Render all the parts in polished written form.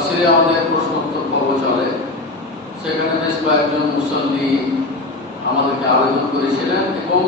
তাফসিরে আমাদের প্রশ্নোত্তর পর্ব চলে, সেখানে বেশ কয়েকজন মুসল্লি আমাদেরকে আবেদন করেছিলেন এবং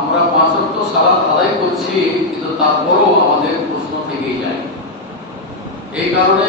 আমরা 5 ওয়াক্ত সালাত আদায় করছি, কিন্তু তারপরও আমাদের প্রশ্ন থেকেই যায়। এই কারণে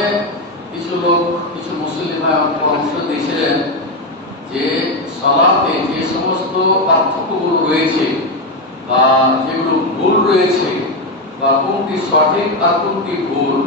কিছু লোক, কিছু মুসল্লি ভাই পরামর্শ দিয়েছিলেন যে সালাতে যে সমস্ত পার্থক্যগুলো রয়েছে বা যেগুলো ভুল রয়েছে, বা কোনটি সঠিক আর কোনটি ভুল,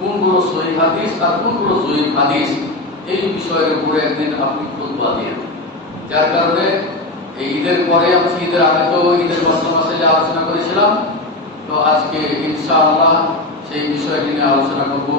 কোনগুলো সহিহ হাদিস আর কোনগুলো জয়ীফ হাদিস, এই বিষয়ের উপরে একদিন আপনি খুতবা দিন। যার কারণে এই ঈদের পরে, ঈদের আগে তো ঈদের মাসে আলোচনা করেছিলাম, তো আজকে ইনশাআল্লাহ সেই বিষয়টি নিয়ে আলোচনা করব।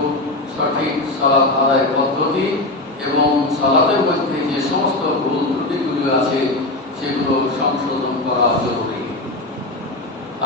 সঠিক সালাত আদায়ের পদ্ধতি এবং সালাতের মধ্যে যে সমস্ত ভুল ত্রুটিগুলি আছে সেগুলো সংশোধন করা জরুরি।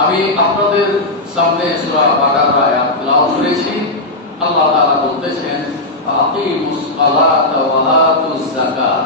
আমি আপনাদের সামনে সূরা বাকারার আয়াত তেলাওয়াত করেছি। আল্লাহ তাআলা বলতেছেন, আকিমুস সালাতা ওয়া আতুজ যাকাত,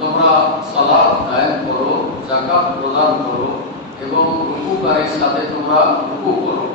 তোমরা সালাত কায়েম করো, যাকাত প্রদান করো এবং রুকুকারীর সাথে তোমরা রুকু করো।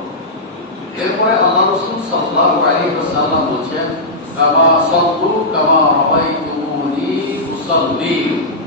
এরপরে আল্লাহ রাসূল সাল্লাল্লাহু আলাইহি ওয়াসাল্লাম বলেন, কামা সাল্লু কামা রাআইতুমুনি উসাল্লি,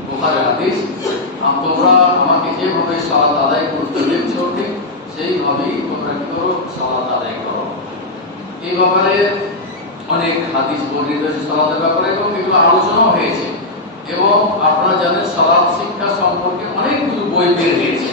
বুখারী হাদিস। তোমরা আমাকে যেভাবে সালাত আদায় করতে দেখছো ঠিক সেইভাবেই তোমরা কি করো, সালাত আদায় করো। এই ব্যাপারে অনেক হাদিস বর্ণিত হয়েছে সালাতের ব্যাপারে এবং এগুলো আলোচনাও হয়েছে। এবং আপনারা জানেন সালাত শিক্ষা সম্পর্কে অনেকগুলো বই বের হয়েছে,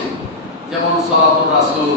যেমন সালাতুর রাসূল,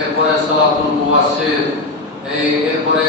এরপরে সালাতুল মুওয়াসসির, এরপরে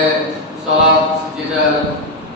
সালাত যেটা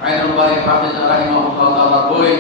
আইনুল বারী হাফেজ রাহিমাহুল্লাহ তাআলা বই,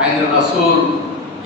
আইনুল রাসূল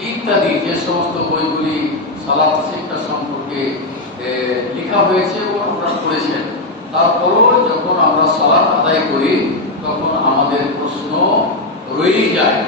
ইত্যাদি যে সমস্ত বইগুলি সালাত শিক্ষা সম্পর্কে লেখা হয়েছে এবং আপনারা পড়েছেন। তারপরও যখন আমরা সালাত আদায় করি তখন আমাদের প্রশ্ন রয়েই যায়।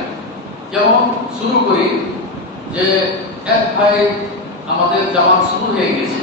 যেমন শুরু করি যে এক ভাই আমাদের জামাত শুরু হয়ে গেছে,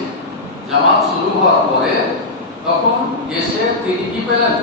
জামাত শুরু হওয়ার পরে তখন এসে তিনি কি পেলেন,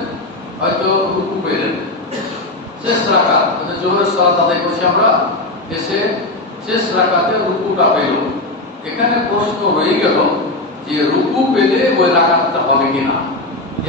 হয়তো রুকু পেলেন, শেষ রাকাত, জোহরের সালাত আদায় করছি আমরা, এসে শেষ রাকাতে রুকুটা পেল। এখানে প্রশ্ন রয়ে গেল যে রুকু পেলে ওই রাকাতটা হবে কিনা,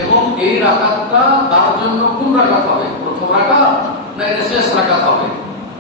এবং এই রাকাতটা তার জন্য কোন রাকাত হবে, প্রথম রাকাত না এটা শেষ রাকাত হবে।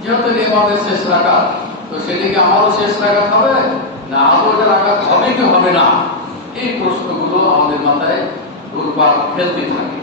যেহেতু ইমামের শেষ রাকাত, তো সেদিকে আমারও শেষ রাকাত হবে না, আরো এটা রাকাত হবে কি হবে না, এই প্রশ্নগুলো আমাদের মাথায় ঘুরপাক খেলতে থাকে।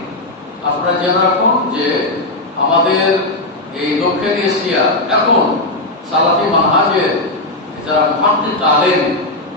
আপনারা জেনে রাখুন যে আমাদের এই দক্ষিণ এশিয়া এখন সালাফি মানহাজের যারা মুহাদ্দিস আলেম,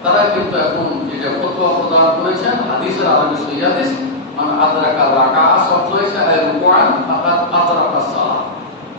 তারা কিন্তু এখন যেটা ফতোয়া প্রদান করেছেন হাদিসের আলোকে সহিহ হাদিস, মানে আদরাকা রাকাত শব্দ হইছে আল রুকুআন ফাকাত আদরাকা সালাত,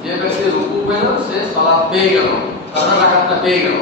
যে ব্যক্তি রুকু পেল সে সালাত পেয়ে গেল, কারণ রাকাতটা পেয়ে গেল।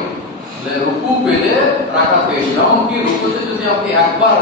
রুকু পেলে রাকাত পেয়ে গেল। এমনকি রুকুতে যদি আপনি একবার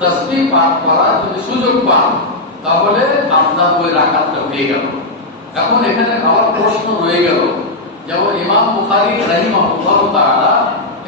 তাসবিহ পাঠ করার যদি সুযোগ পান তাহলে আপনার ওই রাকাতটা পেয়ে গেল। এখন এখানে আবার প্রশ্ন রয়ে গেল, যেমন ইমাম বুখারী রাহিমাহুল্লাহ তাআলা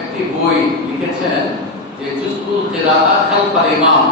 একটি বই লিখেছেন যে জুজউল কিরাআত খালফাল ইমাম,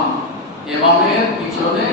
ইমামের পিছনে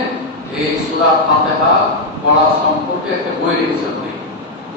এই সূরা ফাতিহা পড়া সম্পর্কে একটা বই লিখেছেন।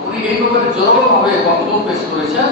উনি এই ব্যাপারে জোরালোভাবে বক্তব্য পেশ করেছেন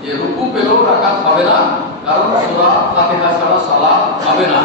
যে রুকু পেলেও রাকাত হবে না, কারণ সূরা ফাতিহা ছাড়া সালাত হবে না।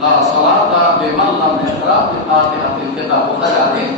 লা সালাতা লিমান লাম ইয়াকরা বিফাতিহাতিল কিতাব, বুখারী হাদিস।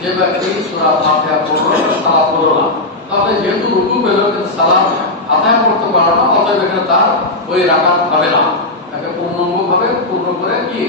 যে ব্যক্তি সূরা ফাতিহা পড়লো সালাত হলো না, তাহলে যেহেতু রুকু পেলেও কিন্তু সালাত আদায় করতে পারলো না, অতএব এখানে তার ওই রাকাত হবে না। তাকে পূর্ণাঙ্গভাবে পূর্ণ করে কি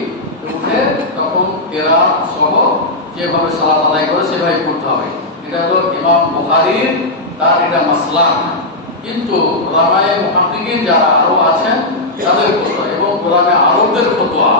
উঠে তখন কিরাত সহ যেভাবে সালাত আদায় করে সেভাবে করতে হবে। এটা হলো ইমাম বুখারীর তার এটা মাসলাক। কিন্তু উলামায়ে মুহাদ্দিসিন যারা আরো আছেন তাদের ফতোয়া এবং উলামায়ে আরবদের ফতোয়া,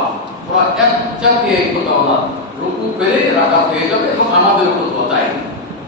ওরা এক জাতীয় ফতোয়া, রুকু পেলে রাকাত হয়ে যাবে, এবং আমাদের ফতোয়া তাই,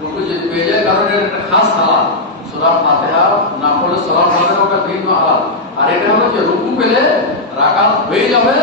রুকু যদি পেয়ে যায়, কারণ এটা একটা খাস হালাত, সূরা ফাতিহা না পড়লে সালাত হবে না, ওটা ভিন্ন হালাত। আর এটা হলো যে রুকু পেলে রাকাত হয়ে যাবে,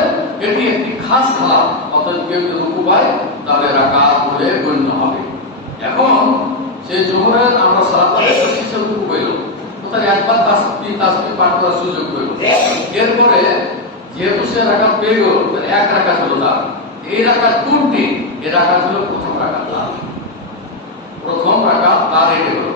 এটি একটি খাস হালাত, অতএব কেউ যদি রুকু পায় তাহলে রাকাত হয়ে গণ্য হবে। এখন সে জোহরের আমরা সালাত আদায় করছি, সে রুকু পেল, কোথায় একবার তাসবিহ পাঠ করার সুযোগ পেল। এরপরে যেহেতু সে রাকাত পেয়ে গেল, এক রাকাত হলো তার, এই রাকাত কোনটি, এই রাকাত হলো প্রথম রাকাত, প্রথম রাকাত তার এটা হলো।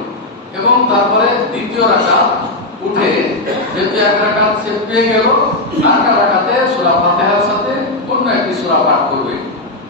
এবং তারপরে দ্বিতীয় রাকাত উঠে যেহেতু এক রাকাত সে পেয়ে গেল, আর রাকাতে সূরা ফাতিহার সাথে অন্য একটি সূরা পাঠ করবে।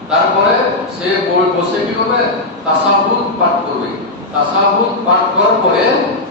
তারপরে সে বসে কি করবে, তাসাহুদ পাঠ করবে। তাসাহুদ পাঠ করার পরে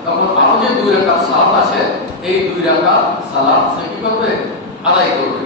তখন আরো যে 2 রাকাত সালাত আছে, এই 2 রাকাত সালাত সে কি করবে, আদায় করবে।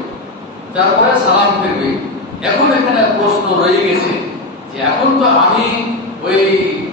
তারপরে সালাম ফিরবে। এখন এখানে প্রশ্ন রয়ে গেছে যে এখন তো আমি ওই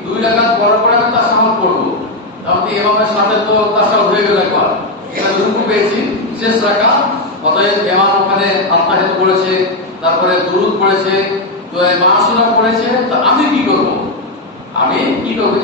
2 রাকাত পড়ার পরে আমি তাসাহুদ পড়বো, তাহলে ইমামের সাথে তো তাসাহুদ হয়ে গেল। একবার এখানে রুকু পেয়েছি শেষ রাকাত, অতএব ইমাম ওখানে আত্মাহিত পড়েছে, তারপরে দুরূদ পড়েছে, তো মাসুরা পড়েছে, তো আমি কি করব? আমি কি করব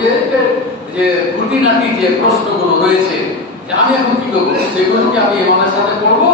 যে খুঁটিনাটি যে প্রশ্নগুলো রয়েছে যে আমি এখন কি করব, সেগুলো কি আমি ইমামের সাথে পড়বো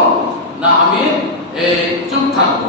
না আমি চুপ থাকবো?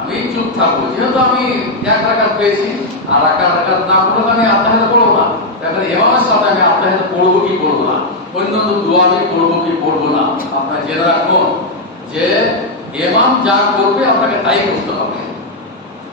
আমি চুপ থাকবো, যেহেতু আমি 1 রাকাত পেয়েছি, আর রাকাত না পড়লে আমি আত্মাহিত পড়বো না। তারপরে ইমামের সাথে আমি আত্মাহিত পড়বো কি পড়বো না, অন্যান্য দোয়া আমি পড়বো কি পড়বো না। আপনারা জেনে রাখুন যে ইমাম যা করবে আপনাকে তাই করতে হবে।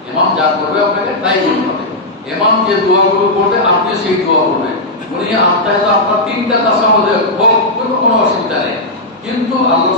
ইমাম যা করবে আপনাকে তাই করতে হবে। ইমাম যে দোয়াগুলো করবে আপনি সেই দোয়া করবেন। উনি আত্মাহিত আপনার 3টা তাসাহুদে হোক, কোনো অসুবিধা নেই, কিন্তু আল্লাহ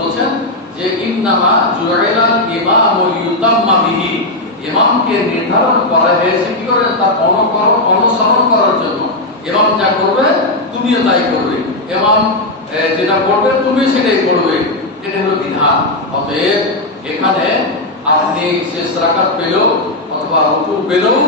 বলছেন যে ইন্নামা জুইলাল ইমামু লিউতাম্মা বিহি, ইমামকে নির্ধারণ করা হয়েছে কি করে, তার অনুসরণ করার জন্য। ইমাম যা করবে তুমিও তাই করবে, ইমাম যেটা করবে তুমি সেটাই করবে, এটা হলো বিধান। অতএব এখানে আপনি শেষ রাকাত পেলেও অথবা রুকু পেলেও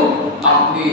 আপনি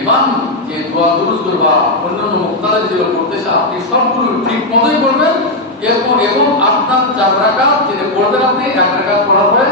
ইমাম যে দোয়া দুরুদ বা অন্যান্য মুক্তারে যেগুলো করতেছে আপনি সবগুলো ঠিক মতোই করবেন। এবং আপনার 4 রাকাত যেটা পড়বেন, আপনি 1 রাকাত পড়ার পরে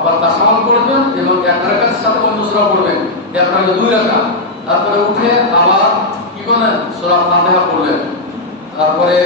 আবার তাসাহুদ করবেন এবং 1 রাকাতের সাথে অন্য সূরা পড়বেন, আপনার 2 রাকাত। তারপরে উঠে আবার কি করলেন, সূরা ফাতিহা পড়লেন। তারপরে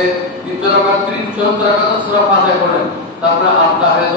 3 রাকাত 34 রাকাত সূরা ফাতিহা পড়লেন। তারপরে আত্মাহিত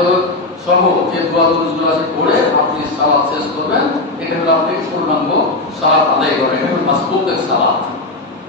সহ যে দোয়া দুরুদগুলো আছে পড়ে আপনি সালাত শেষ করবেন। এটা হলো আপনি পূর্ণাঙ্গ সালাত আদায় করেন। এটা হলো মাসবুকের সালাত।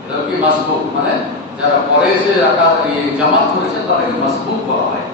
এটা কি মাসবুক মানে যারা পরে এসে রাকাত জামাত করেছে তাদেরকে মাসবুক বলা হয়।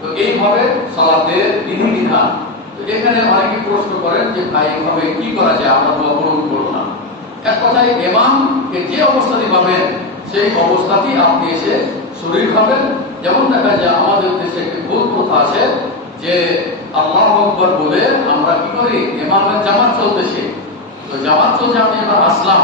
তো এইভাবে সালাতের বিধিবিধান। তো এখানে অনেকে প্রশ্ন করেন যে ভাই এইভাবে কি করা যায়, আমরা দোয়া পূরণ করবো না। এক কথায় ইমামকে যে অবস্থাতে পাবেন সেই অবস্থাতেই আপনি এসে শরীর হবেন। যেমন দেখা যায় আমাদের দেশে একটি ভুল প্রথা আছে যে আল্লাহু আকবার বলে আমরা কি করি, ইমামের জামাত চলতেছে, তো জামাত চলছে, আমি এবার আসলাম,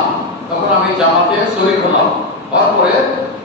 তখন আমি জামাতে শরীক হলাম। হওয়ার পরে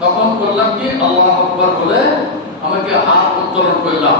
তখন করলাম কি, আল্লাহু আকবার বলে আমাকে হাত উত্তোলন করলাম।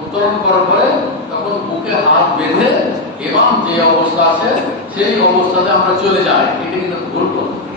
উত্তোলন করার পরে তখন বুকে হাত বেঁধে ইমাম যে অবস্থা আছে সেই অবস্থাতে আমরা চলে যাই। এটা কিন্তু ভুল পদ্ধতি,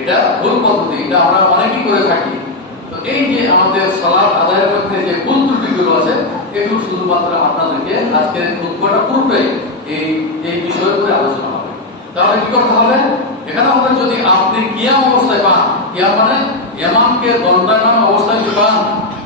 এটা ভুল পদ্ধতি, এটা আমরা অনেকেই করে থাকি। তো এই যে আমাদের সালাত আদায়ের মধ্যে যে ভুল ত্রুটিগুলো আছে এগুলো শুধুমাত্র আপনাদেরকে আজকের খুতবাটা পূর্বে এই বিষয়ের উপরে আলোচনা হবে। তাহলে কি করতে হবে, এখানে আমাদের যদি আপনি কিয়াম অবস্থায় পান, কিয়াম মানে ইমামকে দণ্ডায়মান অবস্থায় পান,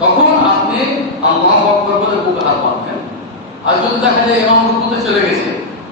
তখন আপনি আল্লাহু আকবার বলে বুকে হাত বাঁধবেন। আর যদি দেখা যায় ইমাম রুকুতে চলে গেছে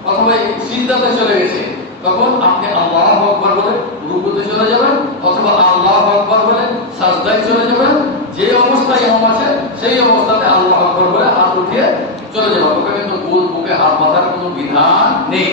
অথবা সিজদাতে চলে গেছে, তখন আপনি আল্লাহু আকবার বলে রুকুতে চলে যাবেন অথবা আল্লাহু আকবার বলে সাজদায় চলে যাবেন। যে অবস্থায় ইমাম আছে সেই অবস্থাতে আল্লাহু আকবার বলে হাত উঠিয়ে চলে যাবেন। ওখানে কিন্তু বুকে হাত বাঁধার কোনো বিধান নেই।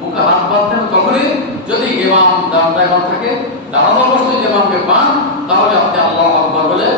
বুকে হাত বাঁধতেন তখনই যদি ইমাম দাঁড়ানো থাকে, দাঁড়ানো অবস্থায় ইমামকে পান, তাহলে আপনি আল্লাহু আকবার বলে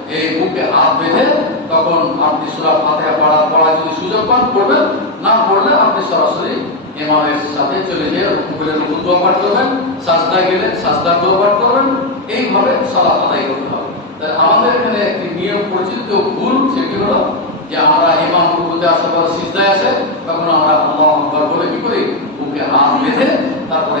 এই বুকে হাত বেঁধে তখন আপনি সূরা ফাতিহা পড়ার যদি সুযোগ পান পড়বেন, না পড়লে আপনি সরাসরি ইমামের সাথে চলে গিয়ে রুকুতে দোয়া পাঠ করবেন, সাজদায় গেলে সাজদার দোয়া পাঠ করবেন। এইভাবে সালাত আদায় করতে হবে। তাই আমাদের এখানে একটি নিয়ম পরিচিত ভুল, সেটি হলো যে আমরা ইমাম রুকুতে আসার পর সিজদায় আসে, তখন আমরা আল্লাহু আকবার বলে কি করি, বুকে হাত বেঁধে তারপরে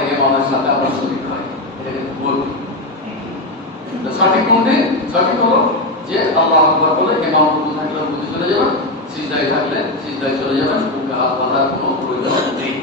ইমামের সাথে আমরা শরীক হই। এটা কিন্তু ভুল। সঠিক কোনটি? সঠিক হলো যে আল্লাহু আকবার বলে ইমাম রুকুতে থাকলে রুকুতে চলে যাবেন, সিজদায় থাকলে সিজদায় চলে যাবেন, বুকে হাত বাঁধার কোনো প্রয়োজন নেই।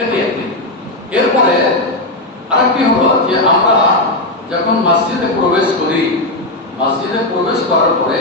এটাই একটি। এরপরে আরেকটি হলো যে আমরা যখন মসজিদে প্রবেশ করি, মসজিদে প্রবেশ করার পরে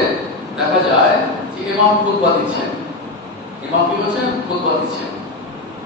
দেখা যায় যে ইমাম খুতবা দিচ্ছেন। ইমাম কি করছেন? খুতবা দিচ্ছেন।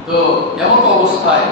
তো এমন অবস্থায়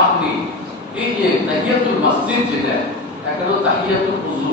আপনি এই যে তাহিয়াতুল মসজিদ, যেটা একটা হলো তাহিয়াতুল ওযু,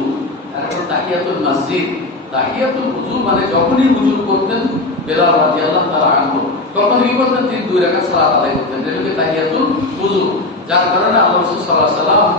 একটা হলো তাহিয়াতুল মসজিদ। তাহিয়াতুল ওযু মানে যখনই ওযু করতেন বেলাল রাদিয়াল্লাহু তাআলা আনহু, তখন কি করতেন, 2 রাকাত সালাত আদায় করতেন। এটা হলো তাহিয়াতুল ওযু। যার কারণে আল্লাহ রাসূল সাল্লাল্লাহু আলাইহি ওয়াসাল্লাম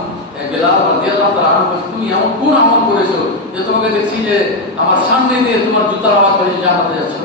বেলাল রাদিয়াল্লাহু তাআলা আনহু, তুমি এমন কোন আমল করেছো যে তোমাকে দেখছি যে আমার সামনে দিয়ে তোমার জুতার আওয়াজ হয়েছে জান্নাতে যাচ্ছ?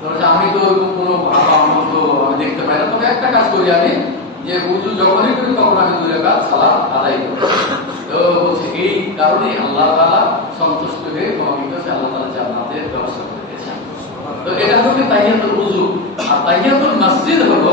ধরো আমি তো ওরকম কোনো ভালো আমল তো আমি দেখতে পাই না, তবে একটা কাজ করি আমি, যে উযু যখনই করি তখন আমি 2 রাকাত সালাত আদায় করি। তো বলছে এই কারণে আল্লাহ তাআলা সন্তুষ্ট হয়ে তোমাকে কাছে আল্লাহ তাআলা জান্নাতের ব্যবস্থা করে দিয়েছেন। তো এটা হচ্ছে তাহিয়াতুল উযু। আর তাহিয়াতুল মসজিদ হলো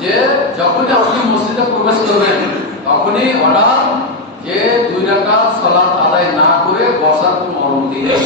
যে যখনই আপনি মসজিদে প্রবেশ করবেন তখনই অর্ডার যে 2 রাকাত সালাত আদায় না করে বসার কোনো অনুমতি নেই।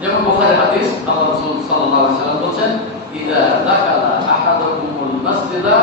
যেমন বুখারী হাদিস, আল্লাহ রাসূল সাল্লাল্লাহু আলাইহি ওয়াসাল্লাম বলেন, ইযা দাখালা আহাদুকুমুল মাসজিদা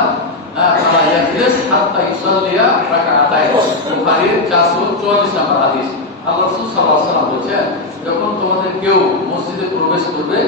ফালা ইয়াজলিস হাত্তা ইউসাল্লিয়া রাকাতাইন। বুখারীর 444 নম্বর হাদিস। আল্লাহ রাসূল সাল্লাল্লাহু আলাইহি ওয়াসাল্লাম বলেন, যখন তোমাদের কেউ মসজিদে প্রবেশ করবে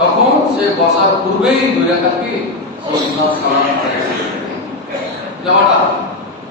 তখন সে বসার পূর্বেই 2 রাকাত কি সুন্নাত সালাত আদায় করবে।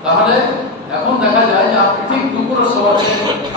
তাহলে এখন দেখা যায় যে আপনি ঠিক দুপুরের সময়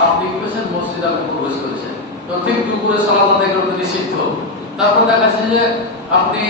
আপনি গেছেন মসজিদে প্রবেশ করেছেন, তো ঠিক দুপুরে সালাত আদায় করতে নিষিদ্ধ। তারপর দেখা যাচ্ছে যে আপনি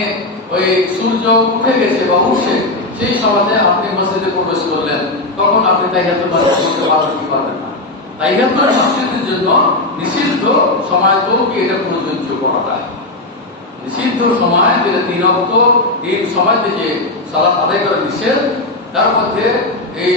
ওই সূর্য উঠে গেছে বা উঠছে সেই সময়তে আপনি মসজিদে প্রবেশ করলেন, তখন আপনি তাহিয়াতুল মসজিদ করতে পারবেন কি পারবেন না। তাহিয়াতুল মসজিদের জন্য নিষিদ্ধ সময় তো কি এটা প্রযোজ্য করা যায়। নিষিদ্ধ সময় যেটা 3 ওয়াক্ত 3 সময়তে যে সালাত আদায় করা নিষেধ, তার মধ্যে এই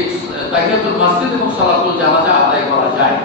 তাহিয়াতুল মসজিদ এবং সালাতুল জানাজা আদায় করা যায়।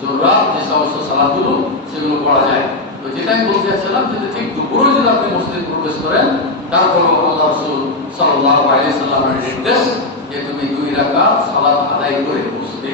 জোহরাত যে সমস্ত সালাতগুলো সেগুলো পড়া যায়। তো যেটা আমি বলতে চাচ্ছিলাম যে ঠিক দুপুরে যদি আপনি মসজিদে প্রবেশ করেন, তারপর আল্লাহ রাসূল সাল্লাল্লাহু আলাইহি ওয়াসাল্লামের নির্দেশ যে তুমি 2 রাকাত সালাত আদায় করে বসবে।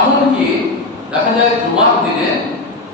এমনকি দেখা যায় জুমার দিনে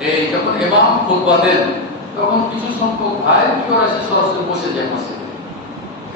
এই যখন ইমাম খুতবা দেন তখন কিছু সংখ্যক ভাই কি করে এসে সরাসরি বসে যায় মসজিদে।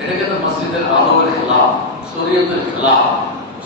এটা কিন্তু মসজিদের আদবের খেলাফ, শরীয়তের খেলাফ।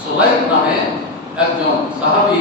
সুলাইক নামে একজন সাহাবী,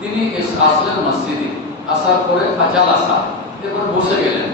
তিনি আসলেন মসজিদে, আসার পরে ফাজাল আসা, এরপর বসে গেলেন।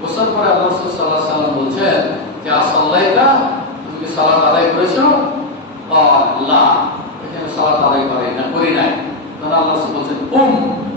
বসার পরে আল্লাহ রাসূল সাল্লাল্লাহু আলাইহি ওয়াসাল্লাম বলছেন যে আসল্লাইতা, তুমি কি সালাত আদায় করেছো? লা, এখানে সালাত আদায় করি নাই। তখন আল্লাহ রাসূল বলছেন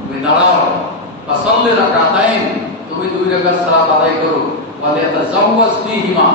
তুমি দাঁড়াও, ফাসাল্লি রাকাতাইন, তুমি 2 রাকাত সালাত আদায় করো, ওয়ালা তাজাওয়াজ ফীহিমা,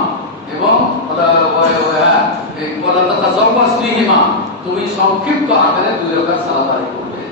এবং ওয়ালা তাজাওয়াজ ফীহিমা, তুমি সংক্ষিপ্ত আকারে 2 রাকাত সালাত আদায় করবে।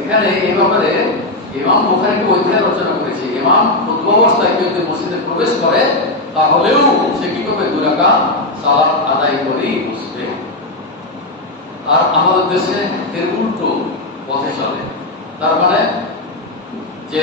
এখানে এই ব্যাপারে ইমাম বুখারী অধ্যায় রচনা করেছে। ইমাম খুতবা অবস্থায় কেউ যদি মসজিদে প্রবেশ করে তাহলেও সে কি করবে? 2 রাকাত সালাত আদায় করেই বসবে। আর আমাদের দেশে এর উল্টো পথে চলে। তার মানে যে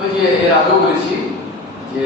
ওই যে এর আগেও বলেছি যে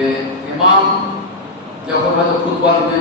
ইমাম যখন হয়তো খুতবা দিবে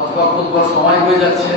অথবা খুতবার সময় হয়ে যাচ্ছে,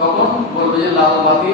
তখন বলবে যে লাল বাতি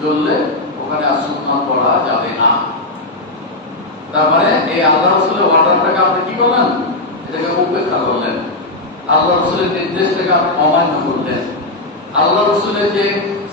জ্বললে ওখানে আর সুন্নাত পড়া যাবে না। তার মানে এই আল্লাহ রাসূলের অর্ডারটাকে আপনি কি করলেন? এটাকে উপেক্ষা করলেন। আল্লাহ রাসূলের নির্দেশটাকে আপনি অমান্য করলেন। আল্লাহ রাসূলের যে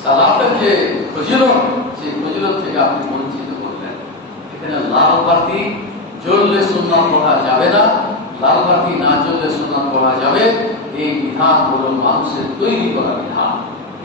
সালাতের যে ফজিলত, সেই ফজিলত থেকে আপনি বঞ্চিত করলেন। এখানে লাল বাতি জ্বললে সুন্নাত পড়া যাবে না, লাল বাতি না জ্বললে সুন্নাত পড়া যাবে, এই বিধান হলো মানুষের তৈরি করা বিধান।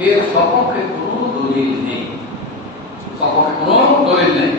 এর সপক্ষে কোনো দলিল নেই,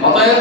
অতএব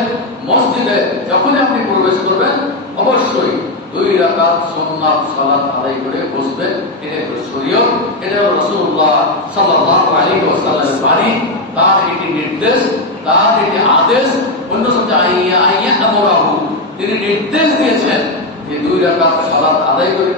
মসজিদে যখনই আপনি প্রবেশ করবেন অবশ্যই 2 রাকাত সুন্নাত সালাত আদায় করে বসবেন। এটা হলো শরীয়ত, এটা হলো রাসূলুল্লাহ সাল্লাল্লাহু আলাইহি ওয়াসাল্লামের বাণী, তার এটি নির্দেশ, তার এটি আদেশ। অন্য শব্দে আইয়া আমরাহু, তিনি নির্দেশ দিয়েছেন যে 2 রাকাত সালাত আদায় করে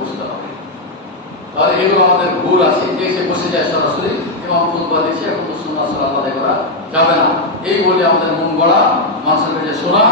বসতে হবে। তাহলে এগুলো আমাদের ভুল আছে, যে সে বসে যায় সরাসরি এবং খুতবা দিচ্ছে, এখন তো সুন্নাত সালাত আদায় করা যাবে না, এই বলে আমাদের মন গড়া মানুষের কাছে শোনা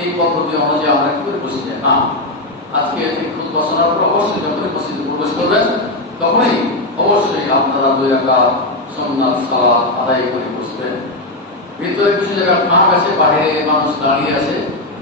এই পদ্ধতি অনুযায়ী আমরা কি করে বসে যাই না। আজকে খুতবা শোনার পর অবশ্যই যখনই মসজিদে প্রবেশ করবেন তখনই অবশ্যই আপনারা 2 রাকাত সুন্নাত সালাত আদায় করে বসবেন। ভিতরে কিছু জায়গা ফাঁক আছে, বাইরে মানুষ দাঁড়িয়ে আছে,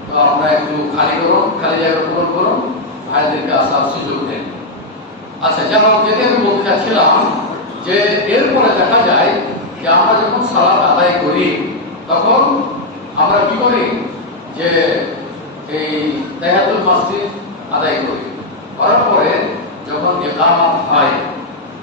তো আপনারা একটু খালি করুন, খালি জায়গা পূরণ করুন, ভাইদেরকে আসার সুযোগ দেন। আচ্ছা, যেমন যেটা আমি বলতে চাচ্ছিলাম যে এরপরে দেখা যায় যে আমরা যখন সালাত আদায় করি তখন আমরা কি করি? যে এই তাহিয়াতুল মসজিদ আদায় করি, করার পরে যখন ইকামত হয়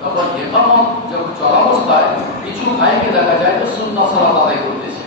তখন ইকামত যখন চলাবস্থায় কিছু ভাইকে দেখা যায় যে সুন্নাত সালাত আদায় করতেছে,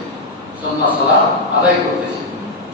সুন্নাত সালাত আদায় করতেছে।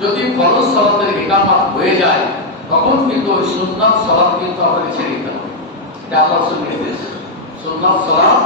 যদি ফরজ সালাতের ইকামত হয়ে যায় তখন কিন্তু ওই সুন্নাত সালাত কিন্তু আমাকে ছেড়ে দিতে হবে। এটা আল্লাহর রাসূলের নির্দেশ। সুন্নাত সালাত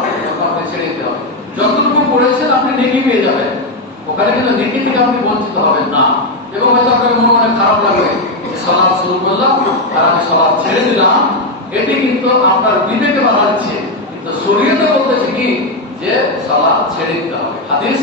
আপনাকে ছেড়ে দিতে হবে। যতটুকু পড়েছেন আপনি নেকি পেয়ে যাবেন, ওখানে কিন্তু নেকি থেকে আপনি বঞ্চিত হবেন না। এবং হয়তো আপনার মনে মনে খারাপ লাগবে সালাত শুরু করলাম আর আমি সালাত ছেড়ে দিলাম, এটি কিন্তু আপনার বিবেকে বাধা দিচ্ছে, কিন্তু শরীয়তে বলতেছে কি যে সালাত ছেড়ে দিতে হবে। হাদিস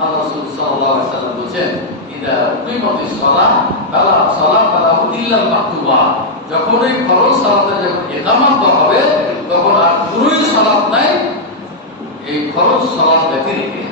আল্লাহ রাসূল সাল্লাল্লাহু আলাইহি ওয়াসাল্লাম বলেছেন, ইদা উকিমাতিস সালাহ ফালা সালাতা লাহু ইল্লাল মাকতুবা, যখন এই ফরজ সালাতে যখন ইকামত হবে তখন আর পুরোই সালাত নাই এই ফরজ সালাত ব্যতিরেকে,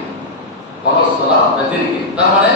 ফরজ সালাত ব্যতিরেকে। তার মানে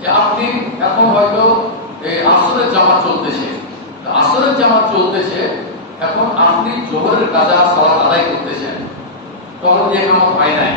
যে আপনি এখন হয়তো এই আসরের জামাত চলতেছে, আসরের জামাত চলতেছে, এখন আপনি জোহরের কাজা সালাত আদায় করতেছেন, তখন যে ইকামত হয় নাই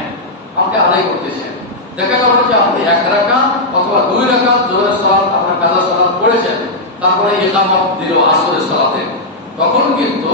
আপনি আদায় করতেছেন, দেখা গেল যে আপনি 1 রাকাত অথবা 2 রাকাত জোহরের সালাত আপনার কাজা সালাত পড়েছেন, তারপরে ইকামত দিল আসরের সালাতে, তখন কিন্তু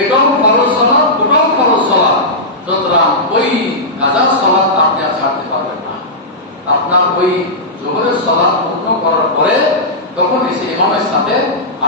এটাও ফরজ সালাত ওটাও ফরজ সালাত, সুতরাং ওই কাজা সালাত আপনি আর ছাড়তে পারবেন না। আপনার ওই জোহরের সালাত পূর্ণ করার পরে তখন এসে ইমামের সাথে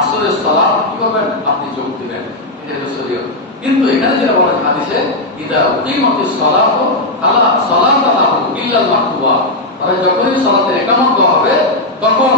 আসরের সালাত কি করবেন, আপনি যোগ দিবেন, এটা হলো শরীয়ত। কিন্তু এখানে যেটা বলা আছে হাদিসে, ইদা উকিমাতিস সালাতু ফালা সালাতা লাহু ইল্লাল মাকতুবা, তাহলে যখনই সালাতের ইকামত হবে তখন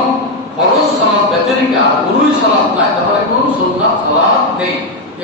ফরজ সালাত ব্যতিরেকে আর পুরোই সালাত নাই, তাহলে কোনো সুন্নাত সালাত নেই।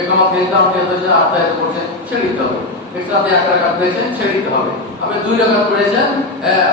ইকামত দিলাম যে আদায় করছেন ছেড়ে দিতে হবে, একসাথে 1 রাকাত পড়েছেন ছেড়ে দিতে হবে, আপনি 2 রাকাত পড়েছেন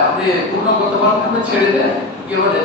আপনি পূর্ণ করতে পারবেন, আপনি ছেড়ে দেন, কি হবে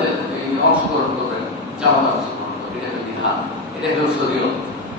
অংশগ্রহণ করবেন, জামাত অংশগ্রহণ করবেন, এটা একটা বিধান, এটা হলো শরীয়ত।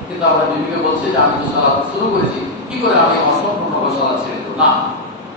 কিন্তু আমরা বিবিকে বলছি যে আমি তো সালাত শুরু করেছি, কি করে আমি অসম্পূর্ণভাবে সালাত ছেড়ে দেব, না,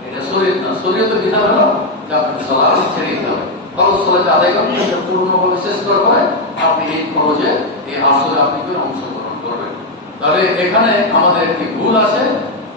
এটা শরীয়ত না। শরীয়তের বিধান হলো যে আপনি সালাত ছেড়ে দিতে হবে, ফরজ সালাত আদায় করবেন, পূর্ণভাবে শেষ করার পরে আপনি এই ফরজে এই আসরে আপনি করে অংশগ্রহণ করবেন। তাহলে এখানে আমাদের একটি ভুল আছে,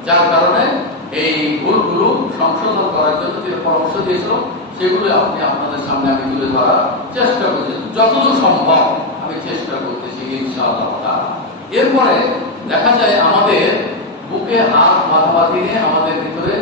যার কারণে এই ভুলগুলো সংশোধন করার জন্য যে পরামর্শ দিয়েছিল সেগুলো আপনি আপনাদের সামনে আমি তুলে ধরার চেষ্টা করছি, যতদূর সম্ভব আমি চেষ্টা করতেছি ইনশাআল্লাহ। এরপরে দেখা যায় আমাদের বুকে হাত মাথামাতি নিয়ে আমাদের ভিতরে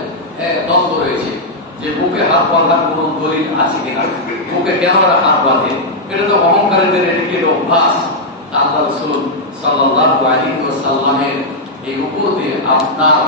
দ্বন্দ্ব রয়েছে, যে বুকে হাত বাঁধার কোন দলিল আছে কিনা, বুকে কেন হাত বাঁধে, এটা তো অহংকারীদের এটি অভ্যাস। আল্লাহ রাসূল সাল্লাল্লাহু আলাইহি ওয়াসাল্লামের এই উপর দিয়ে আপনার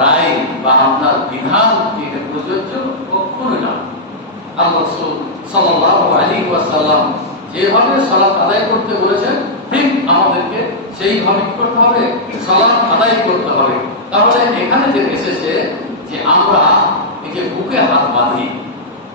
রায় বা আপনার বিধান এটা প্রযোজ্য কখনোই না। আল্লাহ রাসূল সাল্লাল্লাহু আলাইহি ওয়াসাল্লাম যেভাবে সালাত আদায় করতে বলেছেন ঠিক আমাদেরকে সেইভাবে কি করতে হবে, সালাত আদায় করতে হবে। তাহলে এখানে যে এসেছে যে আমরা এই যে বুকে হাত বাঁধি,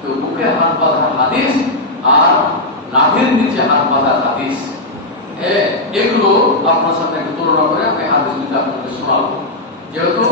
তো বুকে হাত বাঁধার হাদিস আর নাভির নিচে হাত বাঁধার হাদিস, এগুলো আপনার সাথে একটু তুলনা করে আমি হাদিসগুলো আপনাদের শোনাবো। যেহেতু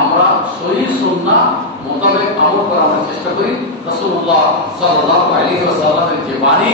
আমরা সহিহ সুন্নাহ মোতাবেক আমল করার চেষ্টা করি, রাসূলুল্লাহ সাল্লাল্লাহু আলাইহি ওয়াসাল্লামের যে বাণী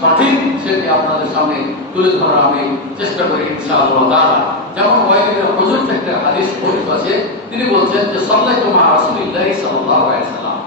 সঠিক সেটি আপনাদের সামনে তুলে ধরার আমি চেষ্টা করি ইনশাআল্লাহ তাআলা। যেমন ওয়াইলিদের হুজুর থেকে হাদিস বর্ণিত আছে, তিনি বলছেন যে সাল্লাতু মা রাসূলিল্লাহি সাল্লাল্লাহু আলাইহি ওয়াসাল্লাম,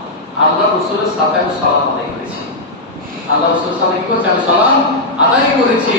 আল্লাহ রাসূলের সাথে আমি সালাত আদায় করেছি, আল্লাহ রাসূলের সাথে কি করেছি, আমি সালাত আদায় করেছি।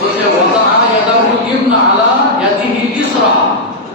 বলছে ওয়াদাআ ইয়াদাহু ইমনা আলা ইয়াদিহি ইসরা,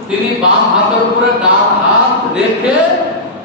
তিনি বাম হাতের উপরে ডান হাত রেখে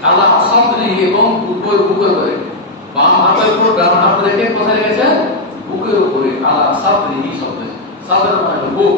আলা সাদরিহি এবং বুকের উপরে, বাম হাতের উপর ডান হাত রেখে কোথায় রেখেছেন, বুকের উপরে, আলা সাদরিহি শব্দ, সাদর মানে বুক,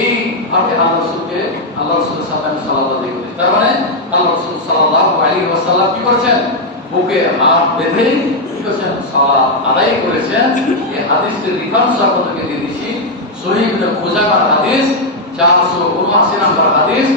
এই ভাবে আল্লাহ রাসূলের সাথে আমি সালাত আদায় করেছি। তার মানে আল্লাহ রাসূল সাল্লাল্লাহু আলাইহি ওয়াসাল্লাম কি করেছেন, বুকে হাত বেঁধে কি করেছেন, সালাত আদায় করেছেন। এই হাদিসের রেফারেন্স আপনাদেরকে দিয়ে দিচ্ছি, সহিহ ইবনে খুজাইমার হাদিস 479 নম্বর হাদিস,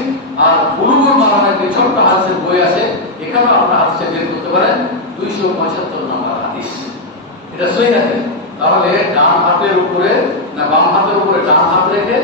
আর বুলুগুল মারামের যে ছোট্ট হাদিসের বই আছে এখানে আপনারা হাদিসে বের করতে পারেন 275 নম্বর হাদিস, এটা সহিহ হাদিস। তাহলে ডান হাতের উপরে না বাম হাতের উপরে ডান হাত রেখে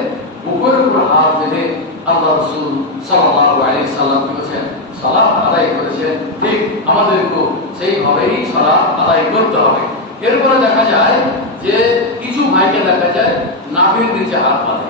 বুকের উপর হাত বেঁধে আল্লাহ রাসূল সাল্লাল্লাহু আলাইহি সাল্লাম কি করেছেন, সালাত আদায় করেছেন। ঠিক আমাদেরকেও সেইভাবেই সালাত আদায় করতে হবে। এরপরে দেখা যায় যে কিছু ভাইকে দেখা যায় নাভির নিচে হাত বাঁধে,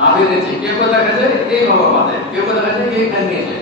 নাভির নিচে, কেউ দেখা যায় এইভাবে বাঁধে, কেউ দেখা যায় এইখানে নিয়েছে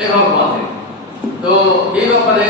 এইভাবে বাঁধে। তো এই ব্যাপারে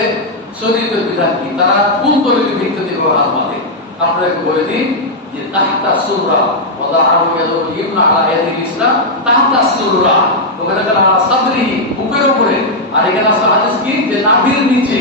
শরীয়তের বিধান কি, তারা কোন দলিলের ভিত্তিতে হাত বাঁধে আপনাকে বলে দিন যে তাহতা সুরা ওয়াদাআহু ইয়াদাহু ইমনা আলা ইয়াদিল ইসরা, তাহতা সুরা ওখানে গেল আলা সাদরিহি বুকের উপরে, আর এখানে আছে হাদিস কি যে নাভির নিচে।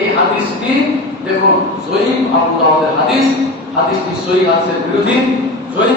এই হাদিসটি দেখুন সহিহ আবু দাউদের হাদিস, হাদিসটি সহিহ হাদিসের বিরোধী, সহিহ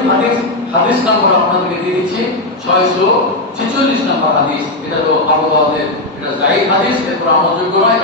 হাদিস নাম্বার আপনাদেরকে দিয়ে দিচ্ছি 646 নম্বর হাদিস, এটা হলো আবু দাউদের, এটা যায়িদ হাদিস, এরপর আমলযোগ্য নয়।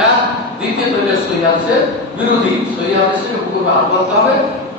দ্বিতীয়ত হলো সহিহ হাদিসের বিরোধী, সহিহ হাদিসে বুকের হাত বাঁধতে হবে,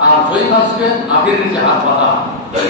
আর জয়ী মানুষকে নাভির নিচে হাত বাঁধা।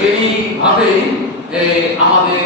এইভাবেই আমাদের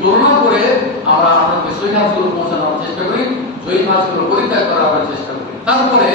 তুলনা করে আমরা আমাদের সই কাজগুলো পৌঁছানোর চেষ্টা করি, জয়ী কাজগুলো পরিত্যাগ করার চেষ্টা করি। তারপরে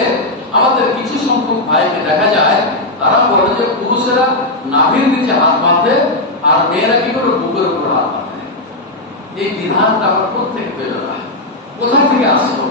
আমাদের কিছু সংখ্যক ভাইকে দেখা যায় তারা বলে যে পুরুষেরা নাভির নিচে হাত বাঁধে আর মেয়েরা কি করে বুকের উপর হাত বাঁধে। এই বিধানটা আমরা প্রত্যেকে পেল না, কোথা থেকে আসলো?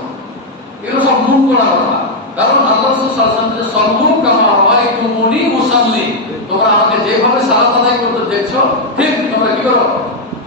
এগুলো সব মন করা কথা। কারণ আল্লাহ রাসূল সাল্লাল্লাহু আলাইহি ওয়াসাল্লাম যে সল্লু কামা রাআইতুমুনি উসাল্লি, তোমরা আমাকে যেভাবে সালাত আদায় করতে দেখছো ঠিক তোমরা কি করো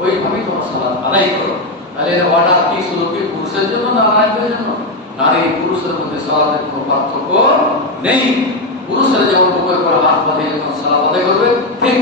ওইভাবেই তোমরা সালাত আদায় করো। তাহলে এটা অর্ডার কি শুধু কি পুরুষের জন্য না নারীদের জন্য? নারী পুরুষের মধ্যে সালাতের কোনো পার্থক্য নেই। পুরুষেরা যেমন বুকের উপর হাত বাঁধে যখন সালাত আদায় করবে, ঠিক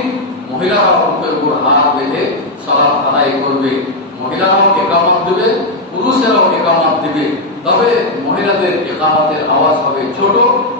মহিলারাও বুকের উপর হাত বেঁধে সালাত আদায় করবে। মহিলারাও ইকামত দেবে, পুরুষেরাও ইকামত দেবে। তবে মহিলাদের ইকামতের আওয়াজ হবে ছোট,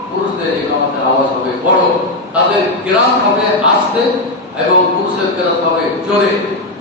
পুরুষদের ইকামতের আওয়াজ হবে বড়। তাদের কিরাত হবে আস্তে এবং পুরুষের কিরাত হবে জোরে,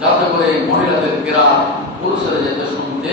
যাতে করে মহিলাদের কিরাত পুরুষেরা যাতে শুনতে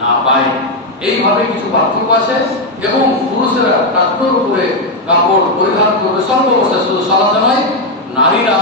না পায়। এইভাবে কিছু পার্থক্য আছে। এবং পুরুষেরা টাকনোর উপরে কাপড় পরিধান করবে সর্বাবস্থায়, শুধু সালাতে নয়, নারীরা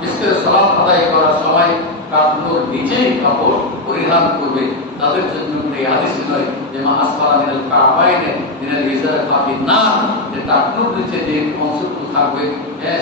বিশেষ করে সালাত আদায় করার সময় টাকনোর নিচেই কাপড় পরিধান করবে। তাদের জন্য এই হাদিস নয় যে মা আসফালা মিনাল কাবাইনে মিনাল ইজার ফাফিন নার, যে টাকনোর নিচে যে অংশটুকু থাকবে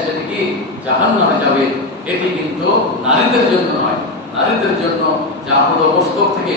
সেটি কি জাহান্নামে যাবে। এটি কিন্তু নারীদের জন্য নয়। নারীদের জন্য যা হলো মস্তক থেকে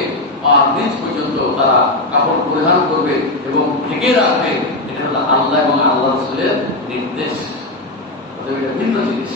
আর নিচ পর্যন্ত তারা কাপড় পরিধান করবে এবং ঢেকে রাখবে। এটা হলো আল্লাহ এবং আল্লাহ রাসূলের নির্দেশ, এটা ভিন্ন জিনিস।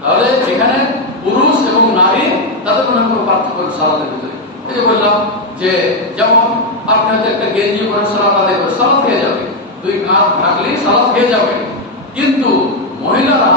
তাহলে এখানে পুরুষ এবং নারী তাদের মধ্যে কোনো পার্থক্য সালাতের ভিতরে। এই যে বললাম যে যেমন আপনি হয়তো একটা গেঞ্জি পরে সালাত আদায় করে সালাত হয়ে যাবে, দুই কাঁধ ঢাকলেই সালাত হয়ে যাবে। কিন্তু মহিলারা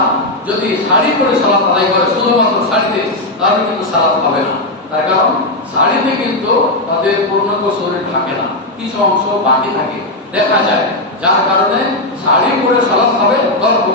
যদি শাড়ি পরে সালাত আদায় করে শুধুমাত্র শাড়িতে, তাহলে কিন্তু সালাত হবে না। তার কারণ শাড়িতে কিন্তু তাদের পূর্ণাঙ্গ শরীর ঢাকে না, কিছু অংশ বাকি থাকে, দেখা যায়। যার কারণে শাড়ি পরে সালাত হবে,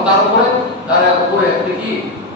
তারপরে তার উপরে একটি কি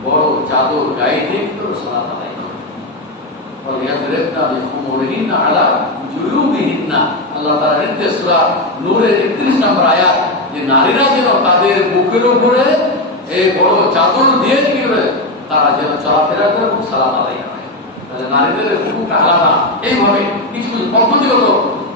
বড় চাদর গায়ে দিয়ে কিন্তু সালাত আদায় করে। আল্লাহ তাআলা নির্দেশ সূরা নূরের 31 নম্বর আয়াত, যে নারীরা যেন তাদের বুকের উপরে এই বড় চাদর দিয়ে কি করে তারা যেন চলাফেরা করে এবং সালাত আদায় করে। তাহলে নারীদের বুক আলাদা, এইভাবে কিছু পদ্ধতিগত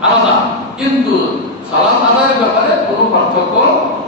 আলাদা, কিন্তু সালাত আদায়ের ব্যাপারে কোনো পার্থক্য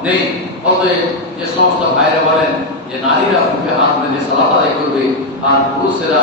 নেই। অতএব যে সমস্ত ভাইরা বলেন যে নারীরা বুকে হাত বেঁধে সালাত আদায় করবে আর পুরুষেরা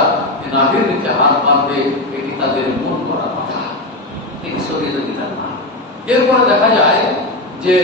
নাভির নিচে হাত বাঁধবে, এটি তাদের মন করা কথা, এটি শরীয়তের বিধান না। এরপরে দেখা যায় যে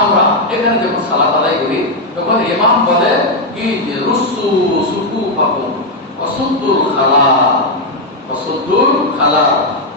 আমরা এখানে যখন সালাত আদায় করি তখন ইমাম বলে কি যে রুসু সুফুফাকুম ওয়াসুদ্দুল খালা ওয়াসুদ্দুল খালা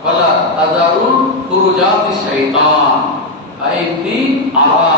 ওয়ালা তাদারুল ফুরুজাতি শাইতান আইনি আরা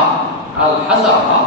আল হাযাফা।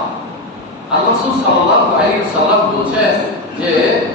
আল্লাহ রাসূল সাল্লাল্লাহু আলাইহি ওয়াসাল্লাম বলেছেন যে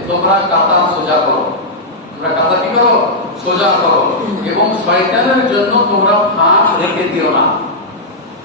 তোমরা কাতার সোজা করো, তোমরা কাতার কি করো সোজা করো, এবং শয়তানের জন্য তোমরা ফাঁক রেখে দিও না।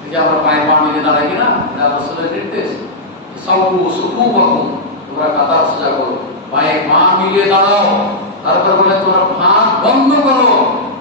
এই যে আমরা পায়ে পা মিলে দাঁড়াই কিনা, এটা রাসূলের নির্দেশ। সাল্লু সুফুফাকুম, তোমরা কাতার সোজা করো, পায়ে পা মিলিয়ে দাঁড়াও। তারপর বলে তোমরা ফাঁক বন্ধ করো,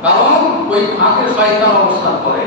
কারণ ওই ফাঁকে শয়তান অবস্থান করে।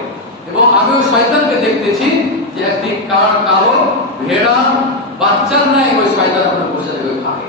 এবং আমি ওই শয়তানকে দেখতেছি যে একটি কালো ভেড়া বাচ্চার নাই ওই শয়তানের উপরে বসে যাবে ফাঁকে।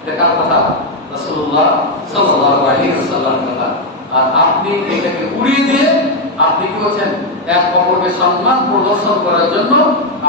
এটা কার কথা? রাসূলুল্লাহ সাল্লাল্লাহু আলাইহি ওয়াসাল্লামের কথা। আর আপনি এটাকে উড়িয়ে দিয়ে আপনি কি বলছেন, এক অপরকে সম্মান প্রদর্শন করার জন্য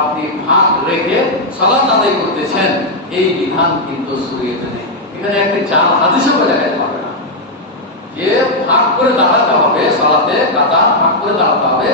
আপনি ফাঁক রেখে সালাত আদায় করতেছেন। এই বিধান কিন্তু শরীয়তে নেই। এখানে একটি জাল হাদিসও দেখাতে পারবে না যে ফাঁক করে দাঁড়াতে হবে, সালাতে কাতার ফাঁক করে দাঁড়াতে হবে,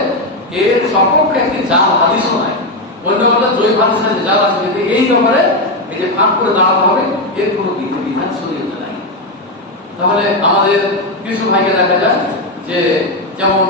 এর সপক্ষে একটি জাল হাদিসও নাই। অন্য বলে জয় হাদিস আছে, জাল আছে, কিন্তু এই ব্যাপারে এই যে ফাঁক করে দাঁড়াতে হবে এর কোনো বিধান শরীয়তে নাই। তাহলে আমাদের কিছু ভাইকে দেখা যায় যে যেমন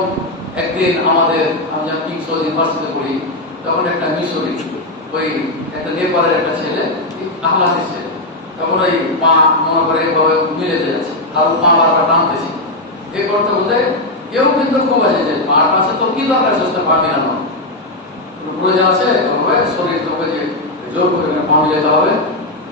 একদিন আমাদের আমি যখন কিংস ইউনিভার্সিটিতে পড়ি তখন একটা মিশরি, ওই একটা নেপালের একটা ছেলে, আহলাদের ছেলে, তখন ওই পা মনে করে এভাবে মিলে যাচ্ছে আর পা বারবার টানতেছে। এই করতে বলতে কেউ কিন্তু খুব আছে যে পার পাশে তো কি দরকার আছে পা মেলানো, প্রয়োজন আছে শরীর তোকে যে জোর করে পা মিলাতে হবে,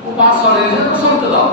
ও পা সরে সরতে দাও,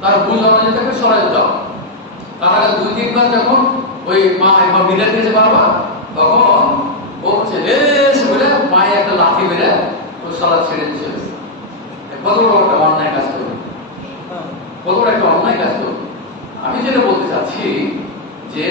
তার বুঝ অনুযায়ী তাকে সরাইতে দাও। তার আগে 2-3 বার যখন ওই পা এবার মিলে দিয়েছে বারবার, তখন ও হচ্ছে বলে পায়ে একটা লাঠি মেরে সালাত ছেড়ে দিচ্ছে। কত বড় একটা অন্যায় কাজ করবে, কত বড় একটা অন্যায় কাজ করবে। আমি যেটা বলতে চাচ্ছি যে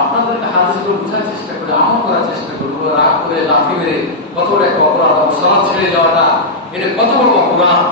আপনাদেরকে হাদিসগুলো বোঝার চেষ্টা করে আমল করার চেষ্টা করবো। রাগ করে লাফি মেরে কত বড় একটা অপরাধ, সালাত ছেড়ে যাওয়াটা এটা কত বড় অপরাধ।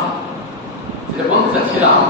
যেটা বলতে চাচ্ছিলাম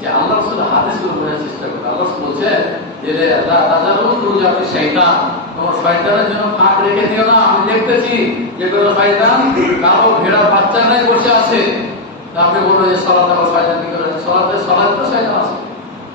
যে আল্লাহ রাসূল হাদিসগুলো বোঝার চেষ্টা করবে। আল্লাহ রাসূল বলছেন যে লা তাযালু তুরজাতি শাইতান, তোমার শয়তানের জন্য ফাঁক রেখে দিও না। আমি দেখতেছি যে কোনো শয়তান কারো ভেড়ার বাচ্চা নাই বসে আছে, আপনি বলবেন যে সালাত আবার শয়তান কি করে? সালাত তো শয়তান আছে।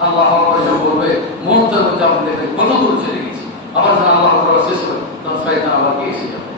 আল্লাহ আকবার যখন বলবে মুহূর্তের মধ্যে আপনি দেখবেন কত দূর চলে গেছে। আবার যখন আল্লাহ আকবার শেষ করে তখন শয়তান আবার কি এসে যাবে।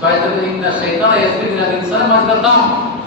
শয়তানের ইন্না শাইতান ইয়াজরি মিনাল ইনসানি মাজরাদ দাম,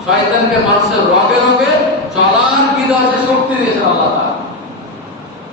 শয়তানকে মানুষের রগে রগে চলার কি দেওয়া শক্তি দিয়েছেন আল্লাহ তাআলা।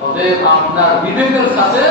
অতএব আপনার বিবেকের সাথে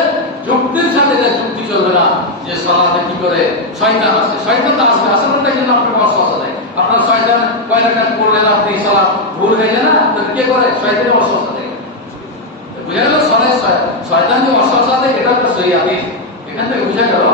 যুক্তির সাথে যুক্তি চলবে না যে সালাতে কি করে শয়তান আছে। শয়তান তো আসবে, আসলে কিন্তু আপনাকে অসুস্থতা দেয়। আপনার শয়তান কয় রাকাত পড়লেন, আপনি সালাত ভুল হয়ে যায় না, তো কে করে? শয়তানের অসুস্থতা দেয়। বুঝা গেল? শয়তান যে অসুস্থতা দেয় এটা একটা সহিহ হাদিস। এখান থেকে বুঝা গেল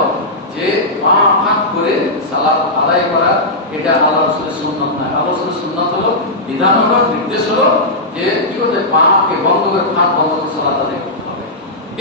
যে পা ফাঁক করে সালাত আদায় করা এটা আল্লাহ রাসূলের সুন্নাত নয়। আল্লাহ রাসূলের সুন্নাত হলো, বিধান হলো, নির্দেশ হলো যে কি করতে পাকে বন্ধ করে ফাঁক বন্ধ করে সালাত আদায় করতে হবে।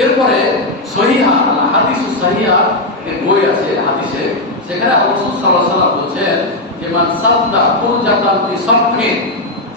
এরপরে সহিহা হাদিস সহিহা এর বই আছে হাদিসে, সেখানে আল্লাহ রাসূল সাল্লাল্লাহু আলাইহি ওয়াসাল্লাম বলেছেন যে মান সাদ্দা ফুরজাতান ফি সাফিন,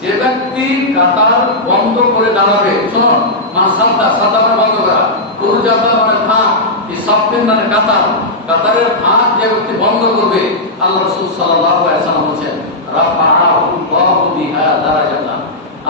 যে ব্যক্তি কাতার বন্ধ করে দাঁড়াবে। শুনুন, মান সাদ্দা, সাদ্দা মানে বন্ধ করা, ফুরজাতান মানে ফাঁক, এই সাফিন মানে কাতার, কাতারের ফাঁক যে ব্যক্তি বন্ধ করবে, আল্লাহ রাসূল সাল্লাল্লাহু আলাইহি ওয়াসাল্লাম বলেছেন রাফাআহুল্লাহু বিহা দারাজাতান,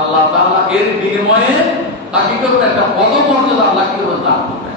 আল্লাহ তাআলা এর বিনিময়ে তাকে করবে একটা পদমর্যাদা আল্লাহ কি করবে দান করবে,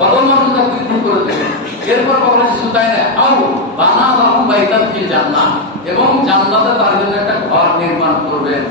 পদমর্যাদা বৃদ্ধি করে দেবেন। এরপর বলেন শুধু তাই না, আও বানা লাহু বাইতান ফিল জান্নাহ, এবং জান্নাতে তার জন্য একটা ঘর নির্মাণ করবেন।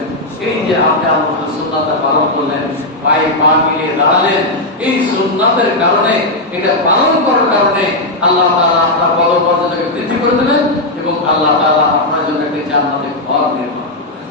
এই যে আপনি আল্লাহর সুন্নাতটা পালন করলেন, পায়ে পা মিলিয়ে দাঁড়ালেন, এই সুন্নাতের কারণে, এটা পালন করার কারণে আল্লাহ তাআলা আপনার পদমর্যাদাকে বৃদ্ধি করে দেবেন এবং আল্লাহ তাআলা আপনার জন্য একটা জান্নাতে ঘর নির্মাণ করবেন।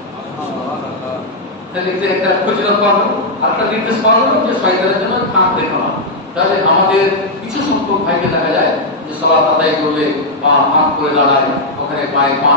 তাহলে একটা ফজিলত পাবো, একটা নির্দেশ পাবো যে শয়তানের জন্য ফাঁক রেখো না। তাহলে আমাদের কিছু সংখ্যক ভাইকে দেখা যায় যে সালাত আদায় করলে পা ফাঁক করে দাঁড়ায়, ওখানে পায়ে পা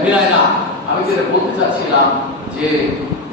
মিলায় না। আমি যেটা বলতে চাচ্ছিলাম যে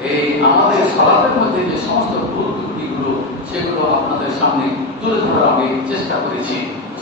এই আমাদের সালাতের মধ্যে যে সমস্ত ভুল ত্রুটিগুলো সেগুলো আপনাদের সামনে তুলে ধরার আমি চেষ্টা করেছি।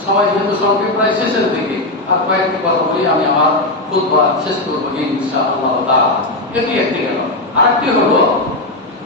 সবাই যেহেতু সংক্ষেপ প্রায় শেষের দিকে, আর কয়েকটি কথা বলি আমি আমার খুতবা শেষ করবো ইনশাআল্লাহ তাআলা। এটি একটি গেল। আরেকটি হলো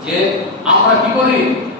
যে আমরা কি করি,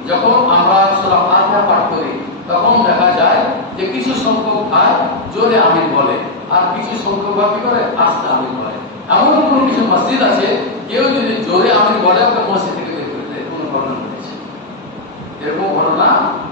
যখন আমরা সূরা ফাতিহা পাঠ করি তখন দেখা যায় যে কিছু সংখ্যক ভাই জোরে আমিন বলে আর কিছু সংখ্যক ভাই কি করে আস্তে আমিন বলে। এমন কোনো কিছু মসজিদ আছে কেউ যদি জোরে আমিন বলে ওকে মসজিদ থেকে বের করে দেয়, কোনো ঘটনা ঘটেছে, এরকম ঘটনা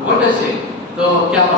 ঘটেছে। তো কেন?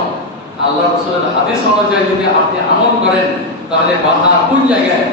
আল্লাহ রাসূলের হাদিস অনুযায়ী যদি আপনি আমল করেন তাহলে বাধা কোন জায়গায়?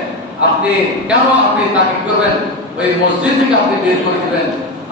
আপনি কেন আপনি তাকে কি করবেন, ওই মসজিদ থেকে আপনি বের করে দিবেন?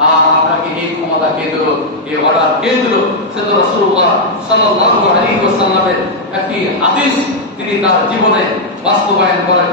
আর আপনাকে এই ক্ষমতা কে দিল, এই অর্ডার কে দিল? সে তো রাসূলুল্লাহ সাল্লাল্লাহু আলাইহি ওয়াসাল্লামের একটি হাদিস তিনি তার জীবনে বাস্তবায়ন করার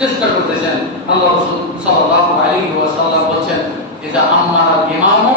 চেষ্টা করতেছেন। আল্লাহ রাসূল সাল্লাল্লাহু আলাইহি ওয়াসাল্লাম বলেন, ইজা আমারা ইমামু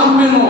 আমিনু,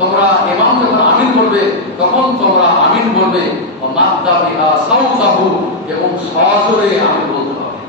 তোমরা ইমাম যখন আমিন বলবে তখন তোমরা আমিন বলবে, ওয়া মাদ্দা বিহা সাওতাহু, এবং সজোরে আমিন বলতে হবে,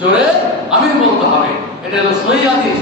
জোরে আমিন বলতে হবে। এটা হলো সহিহ হাদিস।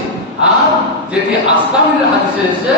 আর যেটি আসলামের হাদিসে এসেছে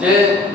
যে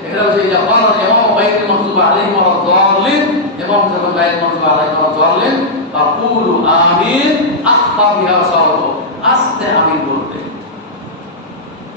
এটা হচ্ছে যে আল্লাহ ইমাম বাইতুল মাকতুব আলাইহি ওয়া যাল্লিন, এবং যখন বাইতুল মাকতুব আলাইহি ওয়া যাল্লিন তাকুলু আমিন আখফা বিহা সাওতাহু, আস্তে আমিন বলবে,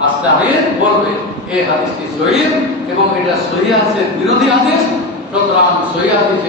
আস্তে আমিন বলবে। এই হাদিসটি সহিহ এবং এটা সহিহ হাদিসের বিরোধী হাদিস। সুতরাং সহিহ হাদিস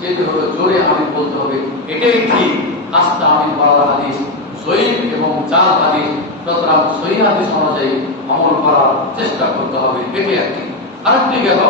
যেটি হলো জোরে আমিন বলতে হবে, এটাই ঠিক। আস্তে আমিন বলার হাদিস সহিহ এবং জাল হাদিস। সুতরাং সহিহ হাদিস অনুযায়ী আমল করার চেষ্টা করতে হবে, এটি একটি। আরেকটি গেল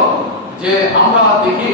যে আমরা দেখি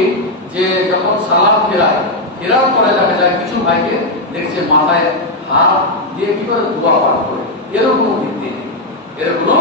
যে যখন সালাম ফেরার পরে দেখা যায় কিছু ভাইকে দেখছে মাথায় হাত দিয়ে কি করে দোয়া পাঠ করে, এরও কোনো ভিত্তি নেই, এর কোনো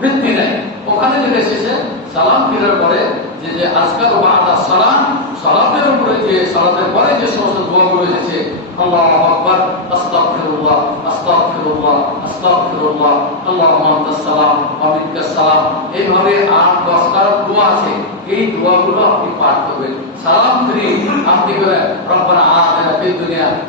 ভিত্তি নেই। ওখানে যেটা এসেছে সালাম ফেরার পরে যে আজকাল বাদা সালাম, সালাতের উপরে যে সালাতের পরে যে সমস্ত দোয়াগুলো এসেছে, আল্লাহু আকবার, আস্তাগফিরুল্লাহ, আস্তাগফিরুল্লাহ, আস্তাগফিরুল্লাহ, আল্লাহুম্মা আনতাস সালাম ওয়া মিনকাস সালাম, এইভাবে 8-10 বার দোয়া আছে। এই দোয়াগুলো আপনি পাঠ করবেন। সালাম ফিরে আপনি করেন রব্বানা আতিনা ফিদ দুনিয়া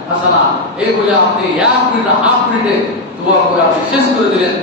হাসানা, এই বলে আপনি 1 মিনিট 1/2 মিনিটে দোয়া করে আপনি শেষ করে দিলেন।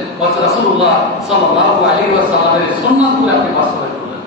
রাসূলুল্লাহ সাল্লাল্লাহু আলাইহি ওয়াসাল্লামের সুন্নাতগুলো আপনি বাস্তবায়ন করলেন।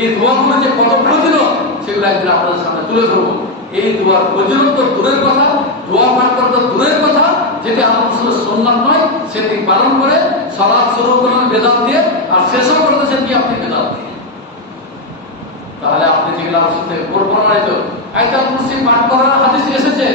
এই দোয়াগুলো যে কত ফজিলত সেগুলো একদিন আপনাদের সামনে তুলে ধরবো। এই দোয়ার ফজিলত তো দূরের কথা, দোয়া পাঠ করা তো দূরের কথা, যেটি আল্লাহর রাসূলের সুন্নাত নয় সেটি পালন করে সালাত শুরু করলেন বেদাত দিয়ে, আর শেষও করতেছেন কি আপনি বেদাত দিয়ে। তাহলে আপনি যেগুলো রাসূল থেকে প্রমাণিত আয়াতুল কুরসি পাঠ করার হাদিস এসেছে,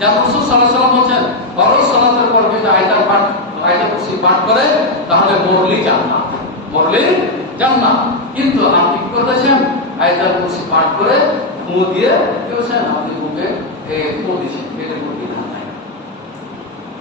যা রাসূল সাল্লাল্লাহু আলাইহি ওয়াসাল্লাম বলেন ফরজ সালাতের পর যদি আয়াতুল কুরসি পাঠ করে তাহলে মরলি জান্নাত, মরলি জান্নাত। কিন্তু আপনি কি করতেছেন? আয়াতুল কুরসি পাঠ করে ফু দিয়ে দিয়েছেন, আপনি মুখে ফু দিয়েছেন, এটার কোনো বিধান নাই।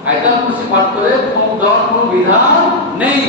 আয়াতুল কুরসি পাঠ করে ফু দেওয়ার কোনো বিধান নেই।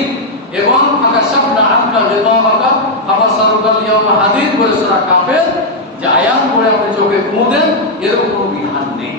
এবং ফাকাশাফনা আনকা গিতাআকা ফাবাসারুকাল ইয়াওমা হাদীদ বলে সূরা কাফের যে আয়াত পড়ে আপনি চোখে ফু দেন, এরকম কোনো বিধান নেই।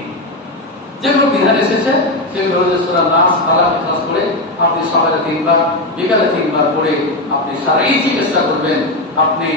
যেগুলো বিধান এসেছে সেগুলো হচ্ছে সূরা নাস, ফালাক, ইখলাস পড়ে আপনি সকালে 3 বার, বিকালে 3 বার পড়ে আপনি শারীরিক চিকিৎসা করবেন। আপনি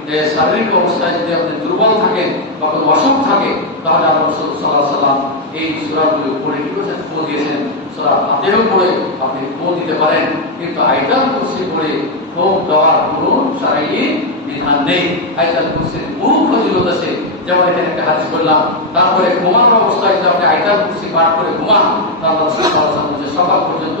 শারীরিক অবস্থায় যদি আপনি দুর্বল থাকেন বা কোনো অসুখ থাকে তাহলে আল্লাহ রাসূল সাল্লাল্লাহু আলাইহি ওয়াসাল্লাম এই সূরাগুলো পড়ে কি করেছেন? ফু দিয়েছেন। সূরা ফাতিহা পড়ে আপনি ফু দিতে পারেন, কিন্তু আয়াতুল কুরসি পড়ে ফু দেওয়ার কোনো শারীরিক বিধান নেই। আয়াতুল কুরসির বহু ফজিলত আছে, যেমন এখানে একটা হাদিস বললাম। তারপরে ঘুমানোর অবস্থায় যদি আপনি আয়াতুল কুরসি পাঠ করে ঘুমান তাহলে রাসূল সাল্লাল্লাহু আলাইহি ওয়াসাল্লাম সকাল পর্যন্ত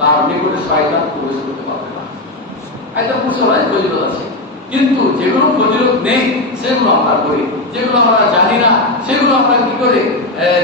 তার নিকটে শয়তান প্রবেশ করতে পারবে না। আয়াতুল কুরসির অনেক ফজিলত আছে, কিন্তু যেগুলো ফজিলত নেই সেগুলো আমরা করি, যেগুলো আমরা জানি না সেগুলো আমরা কি করে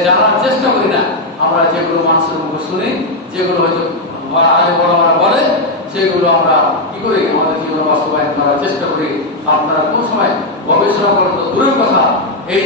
জানার চেষ্টা করি না। আমরা যেগুলো মানুষের মুখে শুনি, যেগুলো হয়তো আগে বড়রা বলে, সেগুলো আমরা কি করি আমাদের জীবনে বাস্তবায়ন করার চেষ্টা করি। আপনারা কোন সময় গবেষণা করেন তো দূরের কথা, এই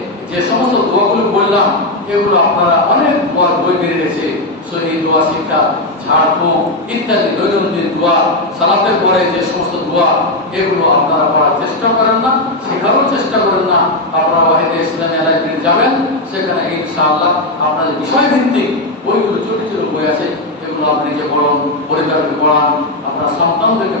যে সমস্ত দোয়াগুলো বললাম এগুলো আপনারা অনেক বই বেরিয়ে গেছে, সহিহ দোয়া শিক্ষা, ঝাড়ফুঁক ইত্যাদি দৈনন্দিন দোয়া, সালাতের পরে যে সমস্ত দোয়া, এগুলো আপনারা পড়ার চেষ্টা করেন না, শেখারও চেষ্টা করেন না। আপনারা ওয়াহিদে ইসলামিয়া লাইব্রেরি যাবেন, সেখানে ইনশাআল্লাহ আপনাদের বিষয়ভিত্তিক বইগুলো ছোট ছোট বই আছে, এগুলো আপনি নিজে পড়ুন, পরিবারকে পড়ান, আপনার সন্তানদেরকে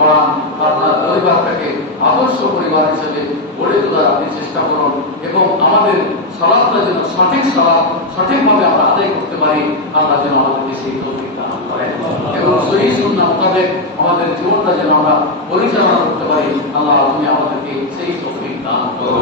পড়ান, আপনার পরিবারটাকে আদর্শ পরিবার হিসেবে গড়ে তোলার আপনি চেষ্টা করুন। এবং আমাদের সালাতটা যেন সঠিক সালাত, সঠিকভাবে আমরা আদায় করতে পারি, আল্লাহ যেন আমাদেরকে সেই তৌফিক দান করেন। এবং সহিহ সুন্নাহ মোতাবেক আমাদের জীবনটা যেন আমরা পরিচালনা করতে পারি, আল্লাহ তুমি আমাদেরকে সেই তৌফিক দান করো।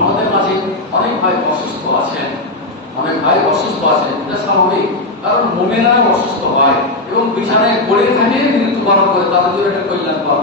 আমাদের মাঝে অনেক ভাই অসুস্থ আছেন, অনেক ভাই অসুস্থ আছেন, এটা স্বাভাবিক, কারণ মুমিনরা অসুস্থ হয় এবং বিছানায় পড়ে থাকে মৃত্যুবরণ করে, তাদের জন্য এটা কল্যাণকর,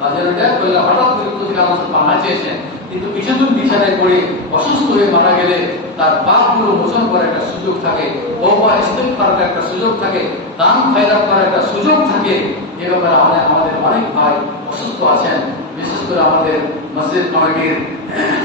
তাদের এটা কল্যাণ। হঠাৎ মৃত্যু থেকে আল্লাহ পানা চেয়েছেন, কিন্তু কিছুদিন বিছানায় পড়ে অসুস্থ হয়ে মারা গেলে তার পাপগুলো মোচন করার একটা সুযোগ থাকে, তওবা ইস্তিগফারের একটা সুযোগ থাকে, দান খয়রাত করার একটা সুযোগ থাকে। এ ব্যাপারে আমাদের অনেক ভাই অসুস্থ আছেন, বিশেষ করে আমাদের মসজিদ কমিটির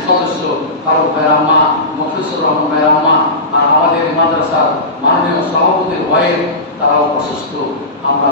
সদস্য ফারুক ভাইয়ের আম্মা, মুফতিসুর রহমান ভাইয়ের আম্মা, আর আমাদের মাদ্রাসার মাননীয় সভাপতির ওয়াইফ, তারাও অসুস্থ। আমরা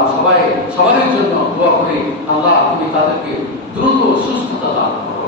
সবারই জন্য দোয়া করি, আল্লাহ তুমি তাদেরকে দ্রুত সুস্থতা দান করো।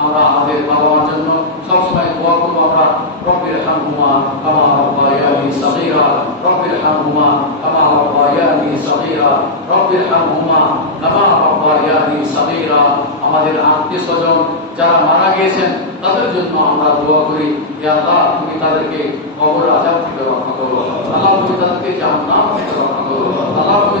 আমরা আমাদের বাবা মার জন্য সবসময় দোয়া করবো। আমরা রব্বির হামহুমা কামা রাব্বায়ানি সগীরা, রব্বির হামহুমা কামা রাব্বায়ানি সগীরা, রব্বির হামহুমা কামা রাব্বায়ানি সগীরা। আমাদের আত্মীয়স্বজন যারা মারা গিয়েছেন তাদের জন্য আমরা দোয়া করি, হে আল্লাহ তুমি তাদেরকে কবর আযাব থেকে রক্ষা করো, আল্লাহ তুমি তাদেরকে জাহান্নাম থেকে রক্ষা করো, আল্লাহ তুমি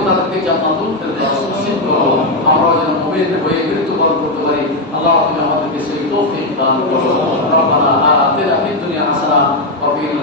তাদেরকে জান্নাতুল ফিরদাউস নসিব করো। আমরা যেন মুমিন হয়ে মৃত্যুবরণ করতে পারি, আল্লাহ তুমি আমাদেরকে সেই তৌফিক দান করো। রব্বানা আতিনা ফিদ দুনিয়া হাসানা ওয়া ফিল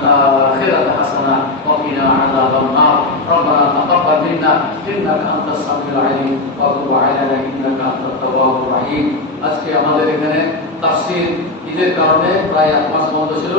আখিরাতি হাসানা ওয়া কিনা আযাবান নার। রব্বানা তাকাব্বাল মিন্না ইন্নাকা আনতাস সামিউল আলিম ওয়া তুব আলাইনা ইন্নাকা আনতাত তাওয়াবুর রহিম। আজকে আমাদের এখানে তাফসীর ঈদের কারণে প্রায় 1 মাস বন্ধ ছিল,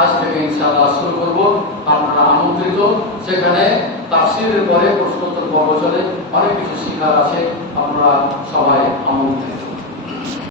আজ থেকে ইনশাআল্লাহ শুরু করব। আপনারা আমন্ত্রিত, সেখানে তাফসীরের পরে প্রশ্নোত্তর পর্ব চলে, অনেক কিছু শেখার আছে, আপনারা সবাই আমন্ত্রিত।